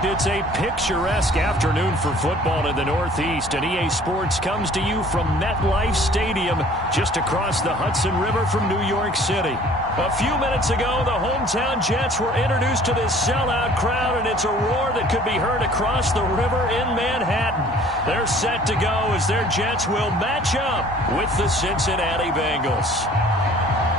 It's a picturesque afternoon for football in the Northeast, and EA Sports comes to you from MetLife Stadium just across the Hudson River from New York City. A few minutes ago, the hometown Jets were introduced to this sellout crowd, and it's a roar that could be heard across the river in Manhattan. They're set to go as their Jets will match up with the Cincinnati Bengals.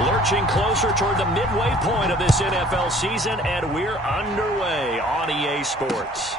Lurching closer toward the midway point of this NFL season, and we're underway on EA Sports.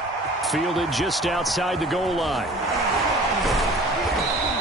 Fielded just outside the goal line.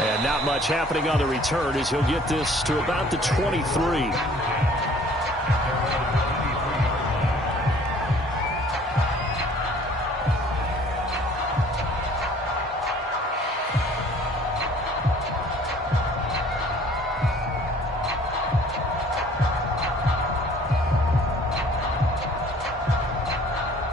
And not much happening on the return as he'll get this to about the 23.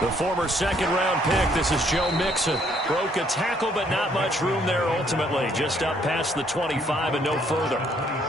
The former second-round pick, this is Joe Mixon. Broke a tackle, but not much room there ultimately. Just up past the 25 and no further.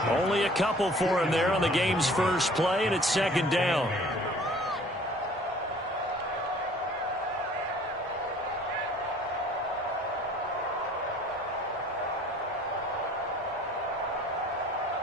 Only a couple for him there on the game's first play, and it's second down.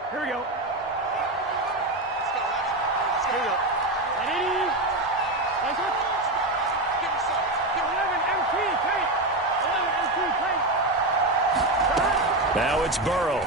Here we go. Here we go. Now it's Burrow.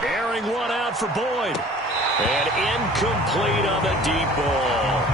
Airing one out for Boyd. And incomplete on the deep ball.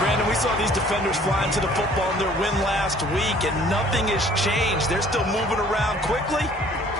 Brandon, we saw these defenders flying to the football in their win last week, and nothing has changed. They're still moving around quickly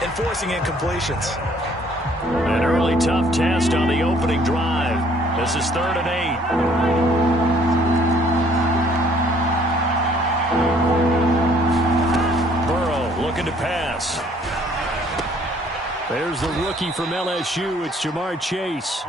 and forcing incompletions. An early tough test on the opening drive. This is 3rd and 8. Burrow looking to pass. There's the rookie from LSU. It's Jamar Chase.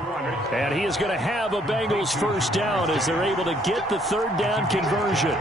And he is going to have a Bengals first down as they're able to get the 3rd down conversion.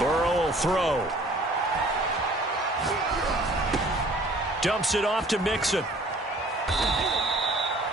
Burrow will throw. Dumps it off to Mixon.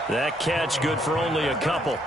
That catch good for only a couple.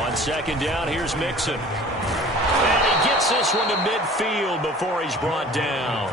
On second down, here's Mixon. And he gets this one to midfield before he's brought down.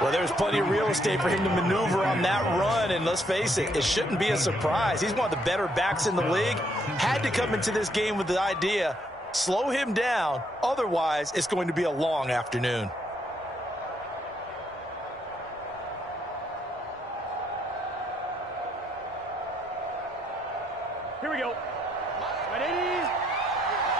Well, there's plenty of real estate for him to maneuver on that run, and let's face it, it shouldn't be a surprise. He's one of the better backs in the league. Had to come into this game with the idea, slow him down, otherwise it's going to be a long afternoon. Here we go. 180. 11,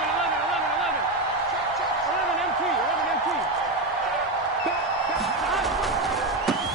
11, 11, 11. 11 MT, 11 MT.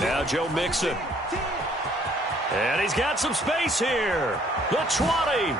Now Joe Mixon. And he's got some space here. The 20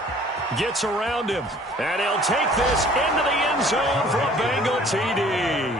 gets around him. And he'll take this into the end zone for a Bengal TD.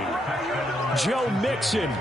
Joe Mixon,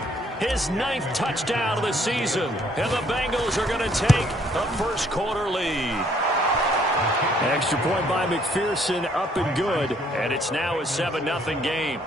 his 9th touchdown of the season. And the Bengals are going to take a first quarter lead. Extra point by McPherson, up and good. And it's now a 7-0 game.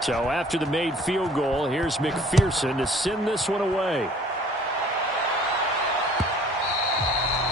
So after the made field goal, here's McPherson to send this one away.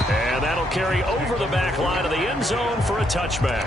And that'll carry over the back line of the end zone for a touchback.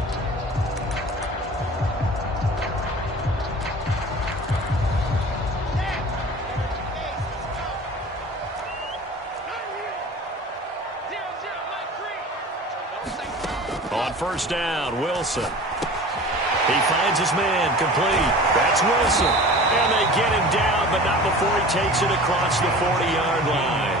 On first down, Wilson. He finds his man, complete. That's Wilson. And they get him down, but not before he takes it across the 40-yard line.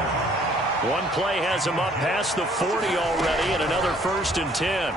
One play has him up past the 40 already, and another 1st and 10.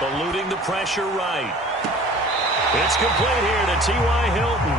Eluding the pressure right. It's complete here to T.Y. Hilton.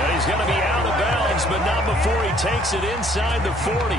And he's going to be out of bounds, but not before he takes it inside the 40.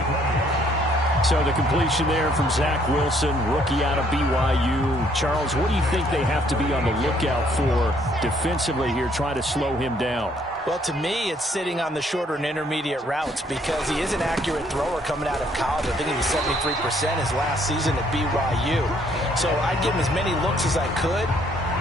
So the completion there from Zach Wilson, rookie out of BYU. Charles, what do you think they have to be on the lookout for defensively here, trying to slow him down? Well, to me, it's sitting on the shorter and intermediate routes because he is an accurate thrower coming out of college. I think he was 73% his last season at BYU. So I'd give him as many looks as I could,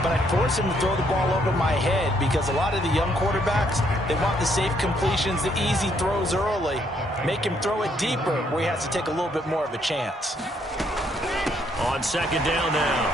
but I'd force him to throw the ball over my head because a lot of the young quarterbacks, they want the safe completions, the easy throws early. Make him throw it deeper where he has to take a little bit more of a chance. On second down now,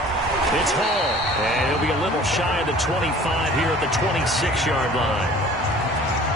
it's Hall. And he'll be a little shy of the 25 here at the 26-yard line.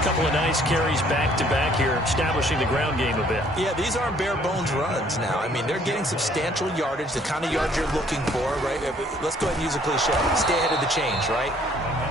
Couple of nice carries back-to-back here, establishing the ground game a bit. Yeah, these aren't bare-bones runs now. I mean, they're getting substantial yardage, the kind of yards you're looking for, right? Let's go ahead and use a cliche. Stay ahead of the change, right?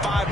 Five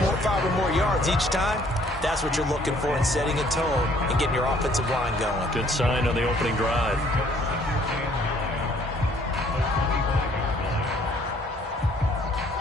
or more yards each time. That's what you're looking for in setting a tone and getting your offensive line going. Good sign on the opening drive.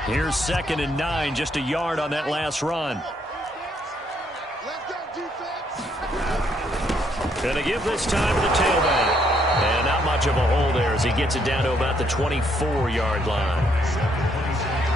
Here's 2nd and 9, just a yard on that last run. Going to give this time to the tailback. And not much of a hole there as he gets it down to about the 24-yard line.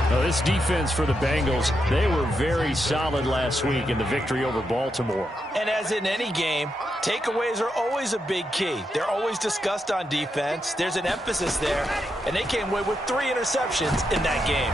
Now, this defense for the Bengals, they were very solid last week in the victory over Baltimore. And as in any game, takeaways are always a big key. They're always discussed on defense. There's an emphasis there, and they came away with 3 interceptions in that game.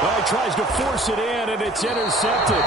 Well, he tries to force it in, and it's intercepted.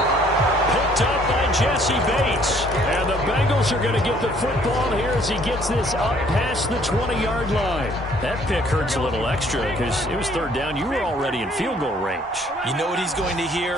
Picked up by Jesse Bates. And the Bengals are going to get the football here as he gets this up past the 20-yard line. That pick hurts a little extra because it was 3rd down. You were already in field goal range. You know what he's going to hear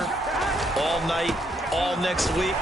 all night, all next week?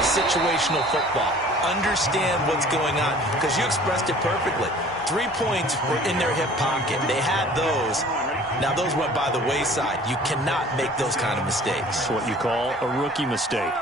Situational football. Understand what's going on because you expressed it perfectly. 3 points were in their hip pocket. They had those. Now, those went by the wayside. You cannot make those kind of mistakes. That's what you call a rookie mistake.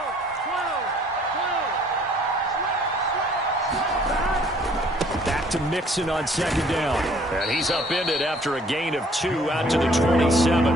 Back to Mixon on 2nd down. And he's upended after a gain of 2 out to the 27.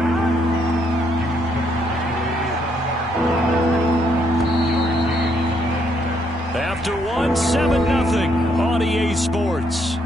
After 1, 7-0 on EA Sports.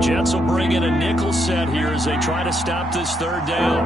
Jets will bring in a nickel set here as they try to stop this 3rd down.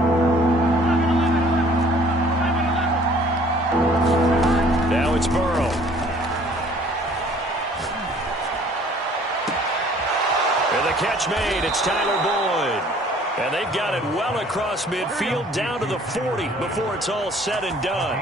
Now it's Burrow. And the catch made. It's Tyler Boyd. And they've got it well across midfield down to the 40 before it's all said and done.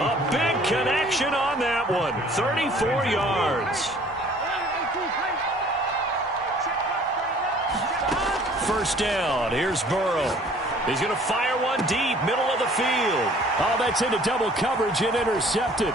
A big connection on that one. 34 yards. First down. Here's Burrow. He's going to fire one deep, middle of the field. Oh, that's into double coverage and intercepted.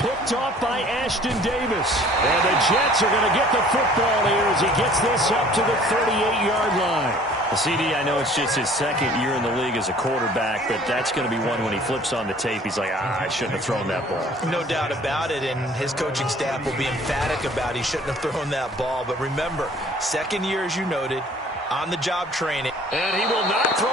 Picked off by Ashton Davis. And the Jets are going to get the football here as he gets this up to the 38-yard line. The CD, I know it's just his 2nd year in the league as a quarterback, but that's going to be one when he flips on the tape. He's like, I shouldn't have thrown that ball. No doubt about it, and his coaching staff will be emphatic about he shouldn't have thrown that ball. But remember, 2nd year, as you noted, on-the-job training. And he will not throw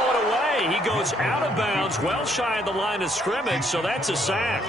it away. He goes out of bounds, well shy of the line of scrimmage, so that's a sack.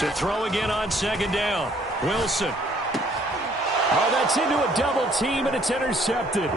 To throw again on 2nd down. Wilson. Oh, that's into a double team, and it's intercepted.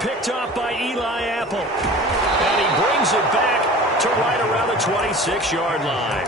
Picked off by Eli Apple. And he brings it back to right around the 26-yard line.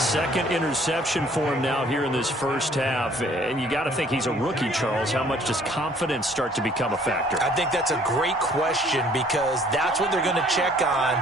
Second interception for him now here in this first half. And you got to think he's a rookie, Charles. How much does confidence start to become a factor? I think that's a great question because that's what they're going to check on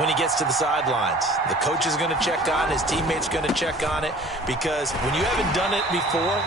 when he gets to the sidelines. The coach is going to check on it. His teammates are going to check on it because when you haven't done it before,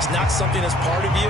it's not something that's part of you.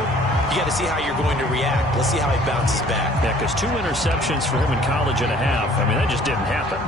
You got to see how you're going to react. Let's see how he bounces back. Yeah, because 2 interceptions for him in college and a half. I mean, that just didn't happen.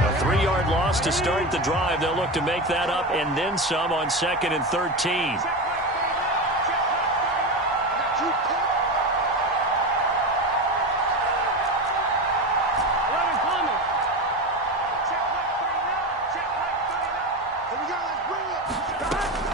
A 3-yard loss to start the drive. They'll look to make that up and then some on 2nd and 13.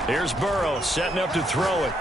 Here's Burrow setting up to throw it.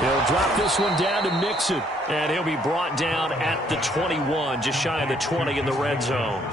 He'll drop this one down to Mixon. And he'll be brought down at the 21, just shy of the 20 in the red zone.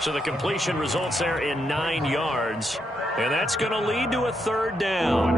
So the completion results there in 9 yards. And that's going to lead to a 3rd down.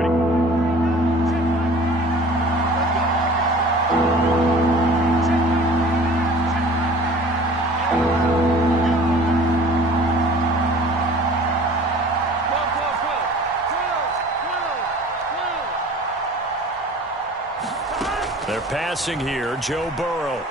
They're passing here. Joe Burrow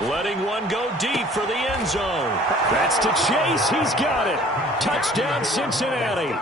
letting one go deep for the end zone. That's to Chase. He's got it. Touchdown, Cincinnati.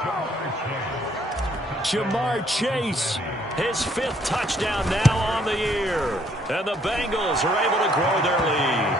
Jamar Chase, his 5th touchdown now on the year. And the Bengals are able to grow their lead.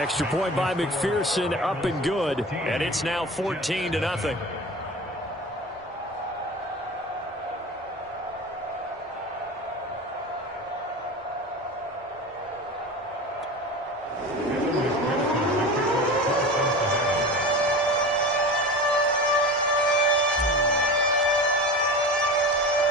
Extra point by McPherson, up and good. And it's now 14-0.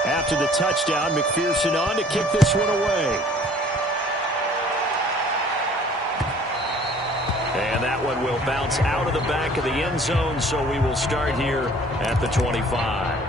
After the touchdown, McPherson on to kick this one away. And that one will bounce out of the back of the end zone, so we will start here at the 25.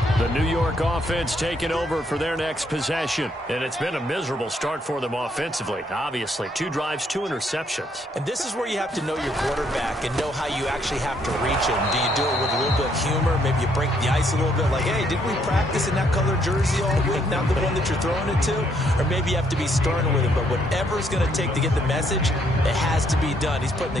The New York offense taking over for their next possession. And it's been a miserable start for them offensively, obviously. 2 drives, 2 interceptions. And this is where you have to know your quarterback and know how you actually have to reach him. Do you do it with a little bit of humor? Maybe you break the ice a little bit like, hey, didn't we practice in that color jersey all week, not the one that you're throwing it to? Or maybe you have to be stern with him. But whatever it's going to take to get the message, it has to be done. He's putting the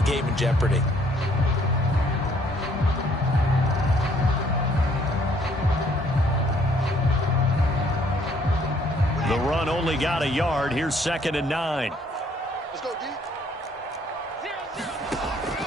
game in jeopardy. The run only got a yard. Here's 2nd and 9. Let's go, D.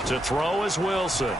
To throw is Wilson. Nowhere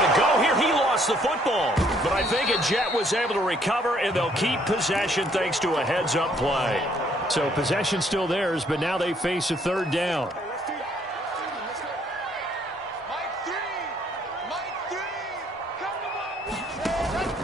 to go here. He lost the football. But I think a Jet was able to recover, and they'll keep possession thanks to a heads-up play. So possession still theirs, but now they face a 3rd down.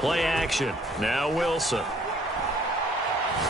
Play action. Now Wilson.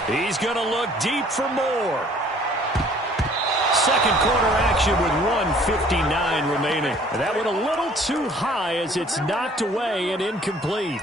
He's going to look deep for more. Second quarter action with 1:59 remaining. And that went a little too high as it's knocked away and incomplete.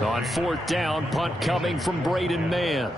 On 4th down, punt coming from Braden Mann.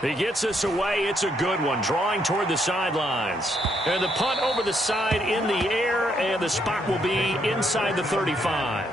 He gets us away. It's a good one. Drawing toward the sidelines. And the punt over the side in the air, and the spot will be inside the 35.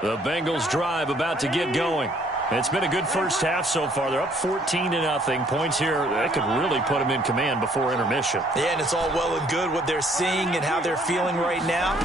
The Bengals drive about to get going. It's been a good first half so far. They're up 14-0. Points here that could really put them in command before intermission. Yeah, and it's all well and good what they're seeing and how they're feeling right now.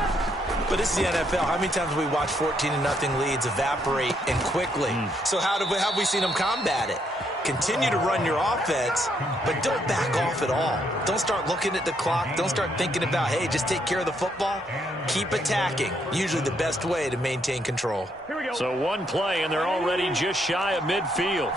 But this is the NFL. How many times have we watched 14-0 leads evaporate and quickly? So how have we seen them combat it? Continue to run your offense, but don't back off at all. Don't start looking at the clock. Don't start thinking about, hey, just take care of the football. Keep attacking. Usually the best way to maintain control. So one play, and they're already just shy of midfield.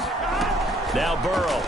Now Burrow.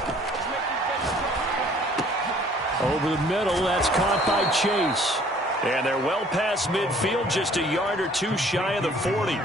Over the middle, that's caught by Chase. And they're well past midfield, just a yard or two shy of the 40.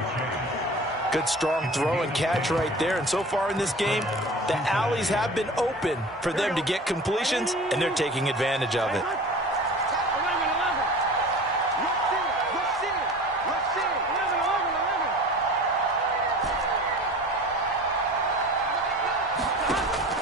Good strong throw and catch right there. And so far in this game, the alleys have been open for them to get completions, and they're taking advantage of it.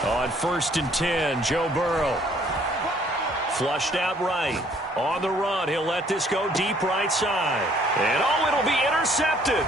On 1st and 10, Joe Burrow. Flushed out right. On the run, he'll let this go deep right side. And oh, it'll be intercepted.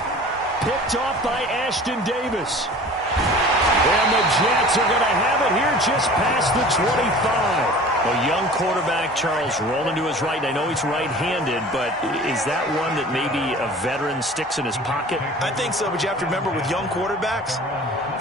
Picked off by Ashton Davis. And the Jets are going to have it here just past the 25. A young quarterback, Charles, rolling to his right. I know he's right-handed, but is that one that maybe a veteran sticks in his pocket? I think so, but you have to remember with young quarterbacks,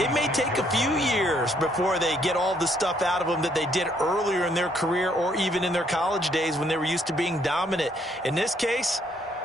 it may take a few years before they get all the stuff out of them that they did earlier in their career or even in their college days when they were used to being dominant. In this case,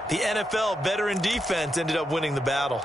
the NFL veteran defense ended up winning the battle.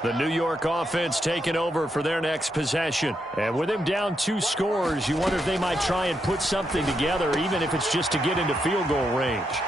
The New York offense taking over for their next possession. And with him down 2 scores, you wonder if they might try and put something together, even if it's just to get into field goal range.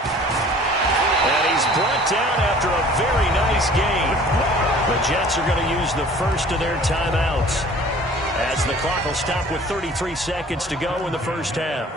And he's brought down after a very nice game. The Jets are going to use the first of their timeouts, as the clock will stop with 33 seconds to go in the first half.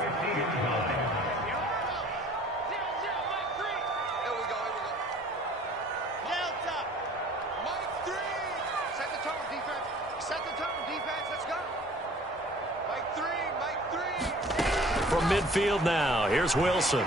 From midfield now, here's Wilson. And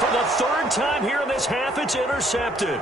for the 3rd time here in this half, it's intercepted.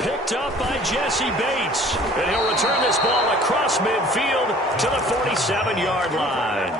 Picked up by Jesse Bates. And he'll return this ball across midfield to the 47-yard line.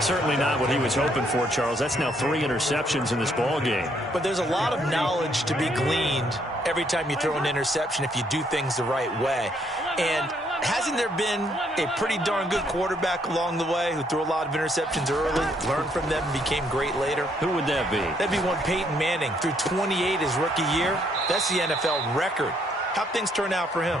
Certainly not what he was hoping for, Charles. That's now 3 interceptions in this ball game. But there's a lot of knowledge to be gleaned every time you throw an interception if you do things the right way. And hasn't there been a pretty darn good quarterback along the way who threw a lot of interceptions early, learned from them, and became great later? Who would that be? That'd be one Peyton Manning. Threw 28 his rookie year. That's the NFL record. How'd things turn out for him?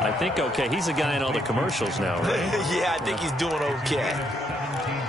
I think okay. He's a guy in all the commercials now, right? Yeah, I think he's doing okay.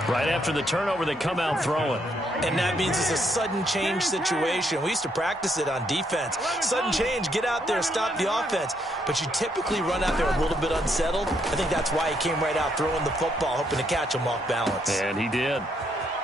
Right after the turnover, they come out throwing. And that means it's a sudden change situation. We used to practice it on defense. Sudden change, get out there, stop the offense. But you typically run out there a little bit unsettled. I think that's why he came right out throwing the football, hoping to catch him off balance. And he did.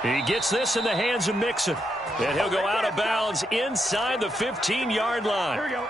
He gets this in the hands of Mixon. And he'll go out of bounds inside the 15-yard line. Here we go.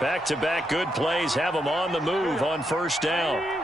Back-to-back good plays have him on the move on 1st down.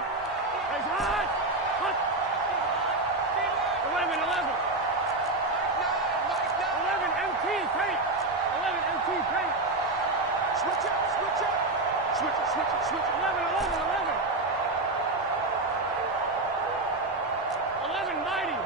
11 mighty.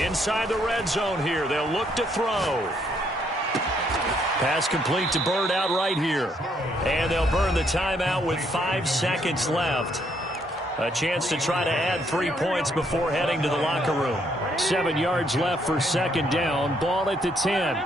Inside the red zone here. They'll look to throw. Pass complete to Bird out right here. And they'll burn the timeout with 5 seconds left. A chance to try to add 3 points before heading to the locker room. 7 yards left for 2nd down. Ball at the 10.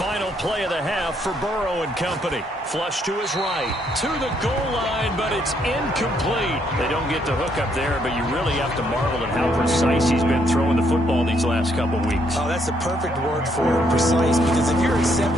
Final play of the half for Burrow and company. Flush to his right. To the goal line, but it's incomplete. They don't get the hook up there, but you really have to marvel at how precise he's been throwing the football these last couple weeks. Oh, that's the perfect word for it, precise, because if you're at 70%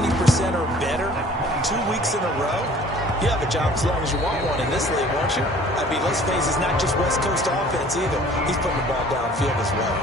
or better 2 weeks in a row, you have a job as long as you want one in this league, won't you? I mean, let's face it, it's not just West Coast offense either. He's putting the ball downfield as well.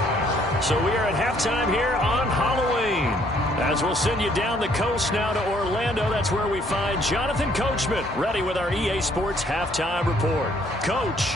So we are at halftime here on Halloween. As we'll send you down the coast now to Orlando, that's where we find Jonathan Coachman, ready with our EA Sports Halftime Report. Coach.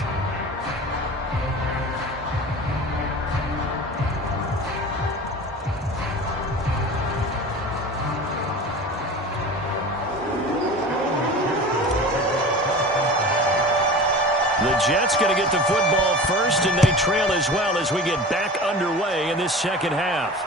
The Jets going to get the football first, and they trail as well as we get back underway in this second half.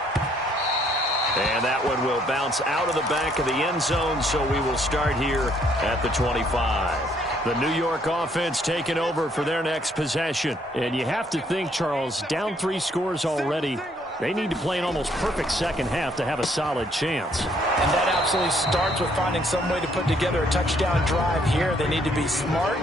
And that one will bounce out of the back of the end zone, so we will start here at the 25. The New York offense taking over for their next possession. And you have to think, Charles, down 3 scores already. They need to play an almost perfect second half to have a solid chance. And that absolutely starts with finding some way to put together a touchdown drive here. They need to be smart,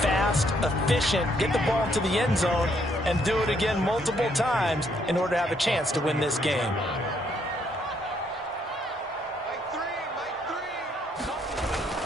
fast, efficient, get the ball into the end zone, and do it again multiple times in order to have a chance to win this game.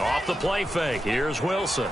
Off the play fake, here's Wilson.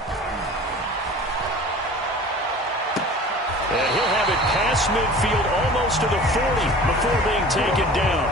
And he'll have it past midfield almost to the 40 before being taken down.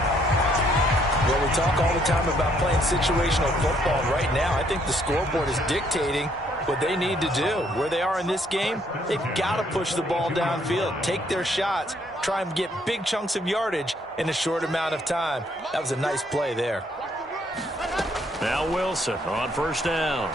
Well, we talk all the time about playing situational football. Right now, I think the scoreboard is dictating what they need to do. Where they are in this game, they've got to push the ball downfield, take their shots, try and get big chunks of yardage in a short amount of time. That was a nice play there. Now Wilson on first down.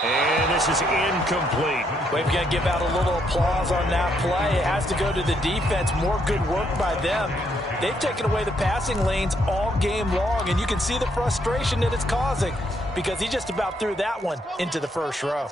And this is incomplete. We've got to give out a little applause on that play. It has to go to the defense. More good work by them. They've taken away the passing lanes all game long, and you can see the frustration that it's causing because he just about threw that one into the first row.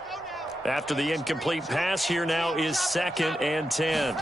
After the incomplete pass, here now is 2nd and 10.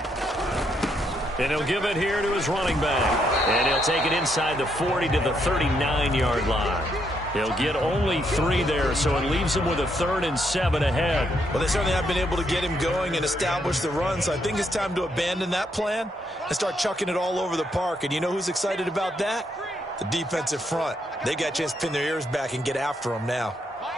And he'll give it here to his running back. And he'll take it inside the 40 to the 39-yard line. He'll get only 3 there, so it leaves him with a 3rd and 7 ahead. Well, they certainly have been able to get him going and establish the run, so I think it's time to abandon that plan and start chucking it all over the park. And you know who's excited about that? The defensive front. They got a chance to pin their ears back and get after him now.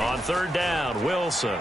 On 3rd down, Wilson.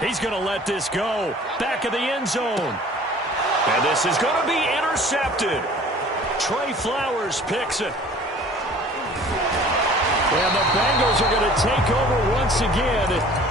He's going to let this go. Back of the end zone. And this is going to be intercepted. Trey Flowers picks it. And the Bengals are going to take over once again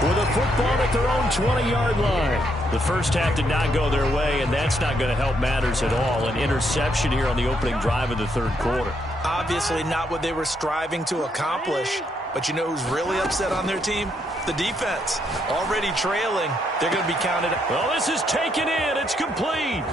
with a football at their own 20-yard line. The first half did not go their way, and that's not going to help matters at all. An interception here on the opening drive of the 3rd quarter. Obviously not what they were striving to accomplish. But you know who's really upset on their team? The defense. Already trailing. They're going to be counted. Well, this is taken in. It's complete.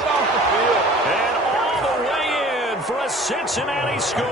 And all the way in for a Cincinnati score.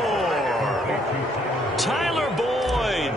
Tyler Boyd,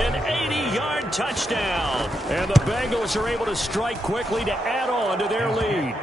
an 80-yard touchdown. And the Bengals are able to strike quickly to add on to their lead.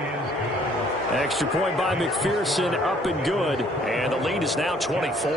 Extra point by McPherson, up and good. And the lead is now 24.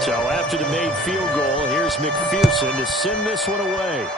So after the made field goal, here's McPherson to send this one away.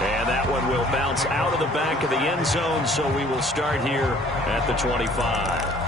And that one will bounce out of the back of the end zone, so we will start here at the 25.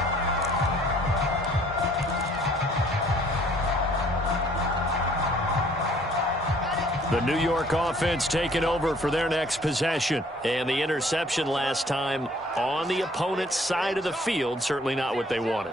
The New York offense taking over for their next possession. And the interception last time on the opponent's side of the field, certainly not what they wanted.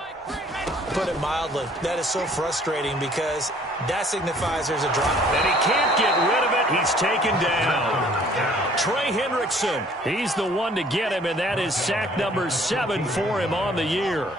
Put it mildly, that is so frustrating because that signifies there's a drop. And he can't get rid of it. He's taken down. Trey Hendrickson, he's the one to get him, and that is sack number 7 for him on the year.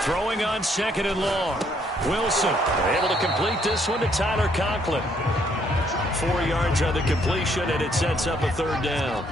Throwing on 2nd and long. Wilson able to complete this one to Tyler Conklin. 4 yards on the completion, and it sets up a 3rd down.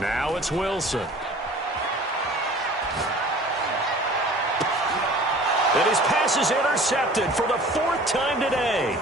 Now it's Wilson. And his pass is intercepted for the 4th time today.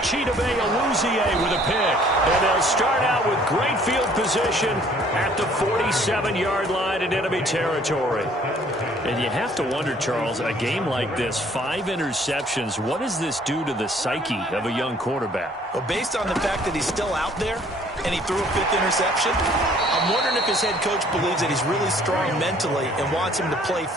Chidobe Awuzie with a pick. And they'll start out with great field position at the 47-yard line in enemy territory. And you have to wonder, Charles, a game like this, 5 interceptions, what does this do to the psyche of a young quarterback? Well, based on the fact that he's still out there and he threw a 5th interception, I'm wondering if his head coach believes that he's really strong mentally and wants him to play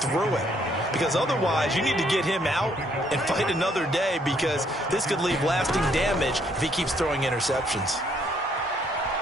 through it. Because otherwise, you need to get him out and fight another day because this could leave lasting damage if he keeps throwing interceptions.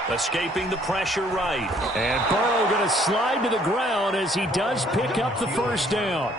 Escaping the pressure right. And Burrow going to slide to the ground as he does pick up the 1st down.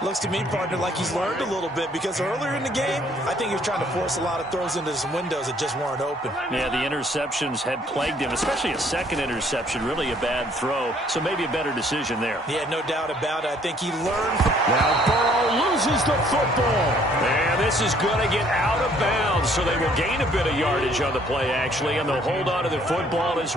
Looks to me, partner, like he's learned a little bit, because earlier in the game, I think he was trying to force a lot of throws into some windows that just weren't open. Yeah, the interceptions had plagued him, especially a second interception, really a bad throw. So maybe a better decision there. Yeah, no doubt about it. I think he learned. Now Burrow loses the football. And this is going to get out of bounds, so they will gain a bit of yardage on the play, actually, and they'll hold on to the football as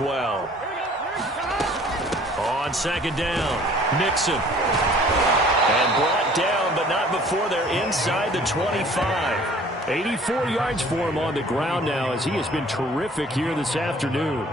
well. On second down, Mixon. And brought down, but not before they're inside the 25. 84 yards for him on the ground now, as he has been terrific here this afternoon.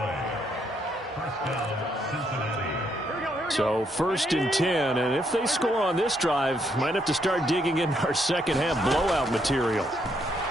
So 1st and 10, and if they score on this drive, might have to start digging in our second half blowout material.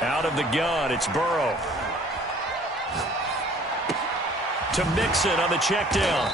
Out of the gun, it's Burrow. To Mixon on the check down.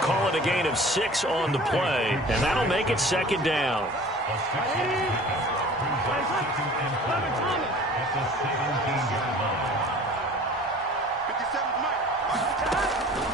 Call it a gain of 6 on the play, and that'll make it second down.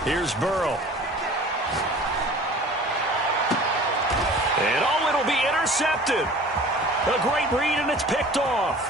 Here's Burrow. And oh, it'll be intercepted. A great read, and it's picked off.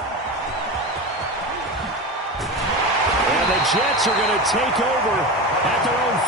And the Jets are going to take over at their own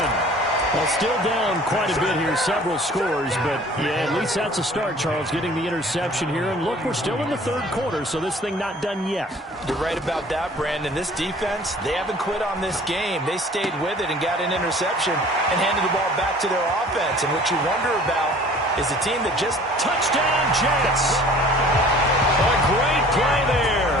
41. Well, still down quite a bit here, several scores, but yeah, at least that's a start, Charles, getting the interception here. And look, we're still in the third quarter, so this thing not done yet. You're right about that, Brandon. This defense, they haven't quit on this game. They stayed with it and got an interception and handed the ball back to their offense. And what you wonder about is the team that just... Touchdown, Jets! A great play there.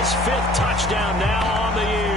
His 5th touchdown now on the year.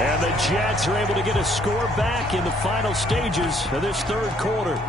And the Jets are able to get a score back in the final stages of this third quarter.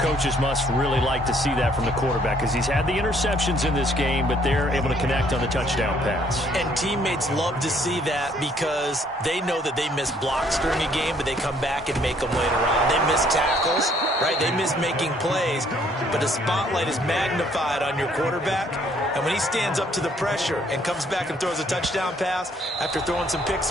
Coaches must really like to see that from the quarterback, because he's had the interceptions in this game, but they're able to connect on the touchdown pass. And teammates love to see that, because they know that they miss blocks during a game, but they come back and make them later on. They miss tackles, right? They miss making plays, but the spotlight is magnified on your quarterback. And when he stands up to the pressure and comes back and throws a touchdown pass after throwing some picks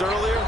earlier,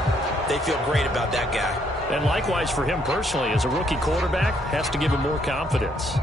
they feel great about that guy. And likewise for him personally, as a rookie quarterback, has to give him more confidence.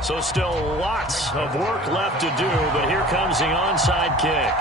So still lots of work left to do, but here comes the onside kick.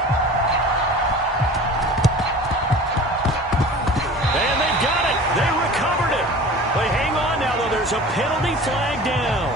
And they've got it. They recovered it. They hang on now, though. There's a penalty flag down.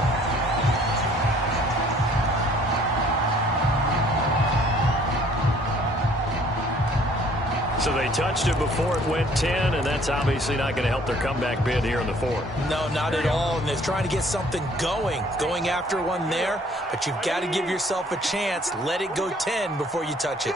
So they touched it before it went 10, and that's obviously not going to help their comeback bid here in the fourth. No, not at all, and they're trying to get something going after one there, but you've got to give yourself a chance. Let it go 10 before you touch it.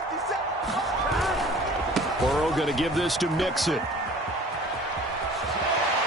Burrow going to give this to Mixon.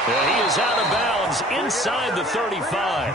And he is out of bounds inside the 35.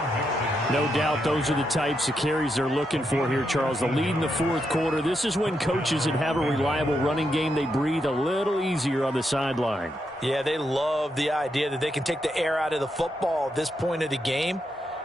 No doubt those are the types of carries they're looking for here, Charles. The lead in the fourth quarter. This is when coaches that have a reliable running game, they breathe a little easier on the sideline. Yeah, they love the idea that they can take the air out of the football at this point of the game.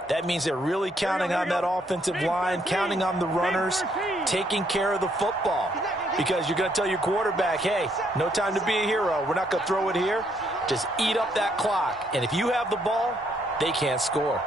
That means they're really counting on that offensive line, counting on the runners, taking care of the football. Because you're going to tell your quarterback, hey, no time to be a hero. We're not going to throw it here. Just eat up that clock. And if you have the ball, they can't score.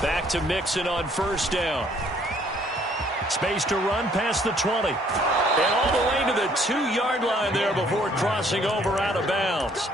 Back to Mixon on first down. Space to run past the 20. And all the way to the 2-yard line there before crossing over out of bounds.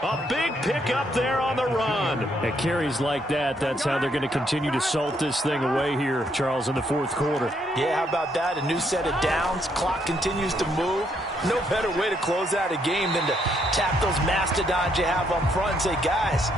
A big pickup there on the run. At carries like that, that's how they're going to continue to salt this thing away here, Charles, in the fourth quarter. Yeah, how about that? A new set of downs. Clock continues to move. No better way to close out a game than to tap those mastodons you have up front and say, guys,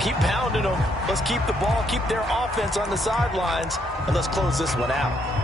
keep pounding them. Let's keep the ball, keep their offense on the sidelines, and let's close this one out.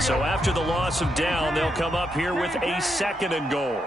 So after the loss of down, they'll come up here with a 2nd and goal.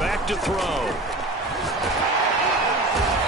Back to throw.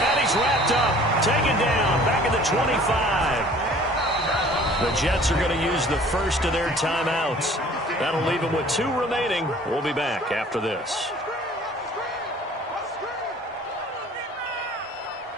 And he's wrapped up, taken down, back at the 25. The Jets are going to use the first of their timeouts. That'll leave them with 2 remaining. We'll be back after this.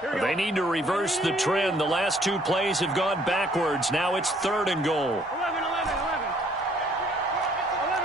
They need to reverse the trend. The last two plays have gone backwards. Now it's 3rd and goal. 11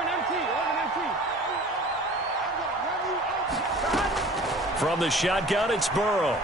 MT. From the shotgun, it's Burrow.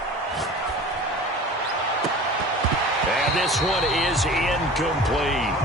And this one is incomplete.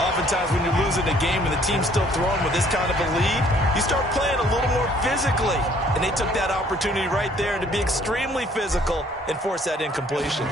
Oftentimes when you're losing a game and the team's still throwing with this kind of a lead, you start playing a little more physically. And they took that opportunity right there to be extremely physical and force that incompletion.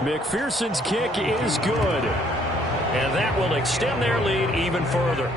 McPherson's kick is good. And that will extend their lead even further.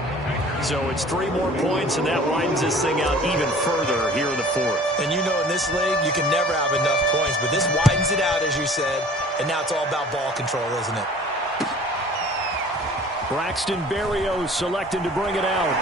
So it's 3 more points, and that widens this thing out even further here in the 4th. And you know in this league, you can never have enough points, but this widens it out, as you said, and now it's all about ball control, isn't it? Braxton Berrios selected to bring it out.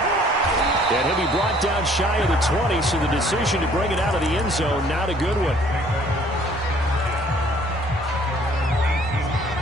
And he'll be brought down shy of the 20, so the decision to bring it out of the end zone, not a good one.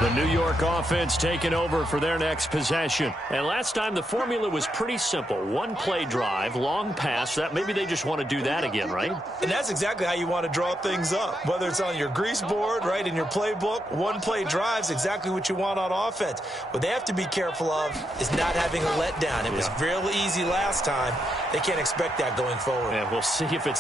The New York offense taking over for their next possession. And last time the formula was pretty simple. 1-play drive, long pass. That maybe they just want to do that again, right? And that's exactly how you want to draw things up. Whether it's on your grease board, right, in your playbook, 1-play drive's exactly what you want on offense. What they have to be careful of is not having a letdown. It was real easy last time. They can't expect that going forward. Yeah, we'll see if it's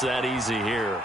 that easy here.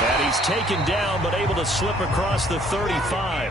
And he's taken down, but able to slip across the 35.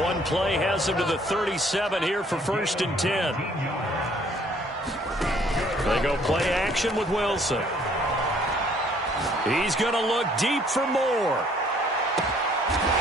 One play has him to the 37 here for 1st and 10. They go play action with Wilson. He's going to look deep for more.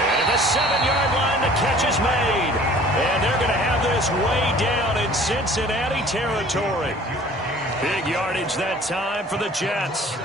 And at the 7-yard line, the catch is made. And they're going to have this way down in Cincinnati territory. Big yardage that time for the Jets.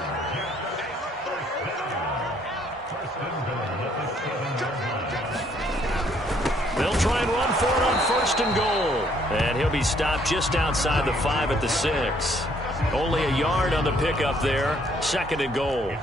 They'll try and run for it on 1st and goal. And he'll be stopped just outside the 5 at the 6. Only a yard on the pickup there. 2nd and goal.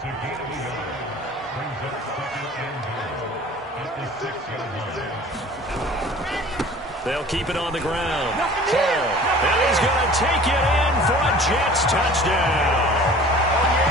They'll keep it on the ground. Hall. And he's going to take it in for a Jets touchdown.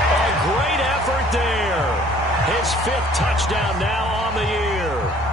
A great effort there. His 5th touchdown now on the year.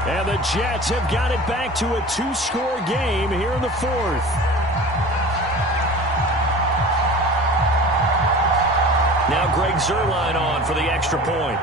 And the Jets have got it back to a 2-score game here in the 4th. Now Greg Zuerlein on for the extra point.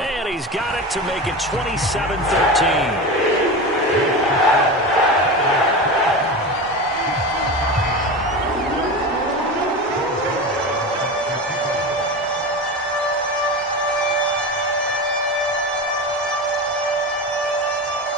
And he's got it to make it 27-13.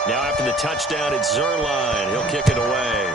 Now after the touchdown, it's Zuerlein. He'll kick it away.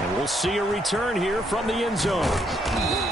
And we'll see a return here from the end zone.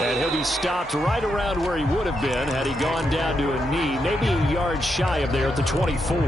And he'll be stopped right around where he would have been had he gone down to a knee, maybe a yard shy of there at the 24.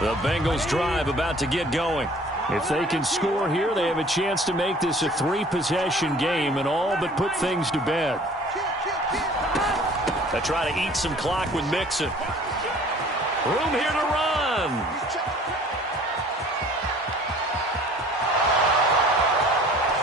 The Bengals drive about to get going. If they can score here, they have a chance to make this a 3-possession game and all but put things to bed. They try to eat some clock with Mixon. Room here to run.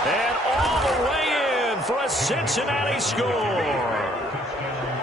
And all the way in for a Cincinnati score.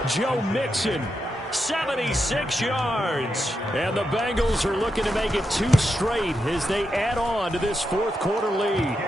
Joe Mixon, 76 yards. And the Bengals are looking to make it 2 straight as they add on to this 4th quarter lead.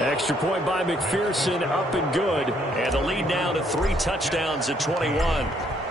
Extra point by McPherson, up and good. And the lead now to 3 touchdowns at 21.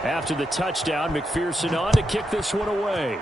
After the touchdown, McPherson on to kick this one away.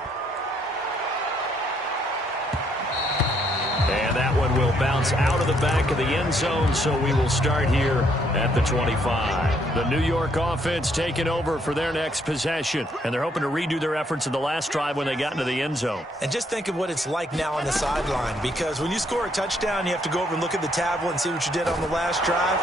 And that one will bounce out of the back of the end zone, so we will start here at the 25. The New York offense taking over for their next possession, and they're hoping to redo their efforts in the last drive when they got into the end zone. And just think of what it's like now on the sideline, because when you score a touchdown, you have to go over and look at the tablet and see what you did on the last drive.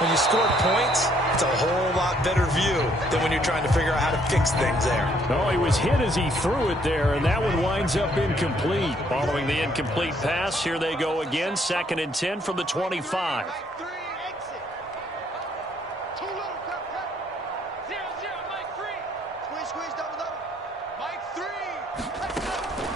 When you scored points, it's a whole lot better view than when you're trying to figure out how to fix things there. Oh, he was hit as he threw it there, and that one winds up incomplete. Following the incomplete pass, here they go again, 2nd and 10 from the 25.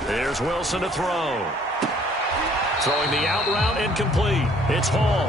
Here's Wilson to throw. Throwing the out route incomplete. It's Hall.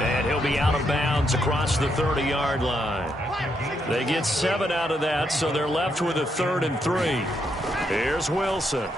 And he'll be out of bounds across the 30-yard line. They get 7 out of that, so they're left with a 3rd and 3. Here's Wilson.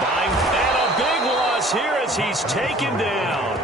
And a big loss here as he's taken down.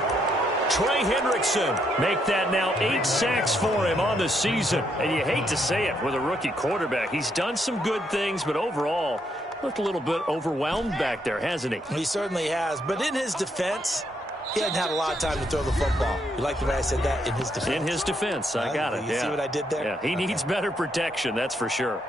Trey Hendrickson make that now 8 sacks for him on the season. And you hate to say it with a rookie quarterback. He's done some good things, but overall looked a little bit overwhelmed back there, hasn't he? He certainly has. But in his defense, he hasn't had a lot of time to throw the football. You like the way I said that? In his defense. In his defense. I got it. You see what I did there? Yeah, he needs better protection, that's for sure.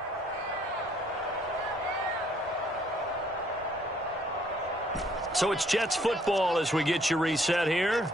So it's Jets football as we get you reset here.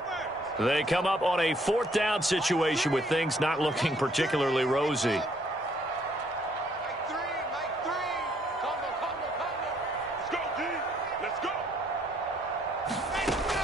They come up on a 4th down situation with things not looking particularly rosy.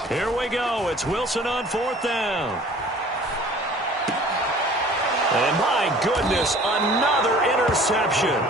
Here we go. It's Wilson on 4th down. And my goodness, another interception.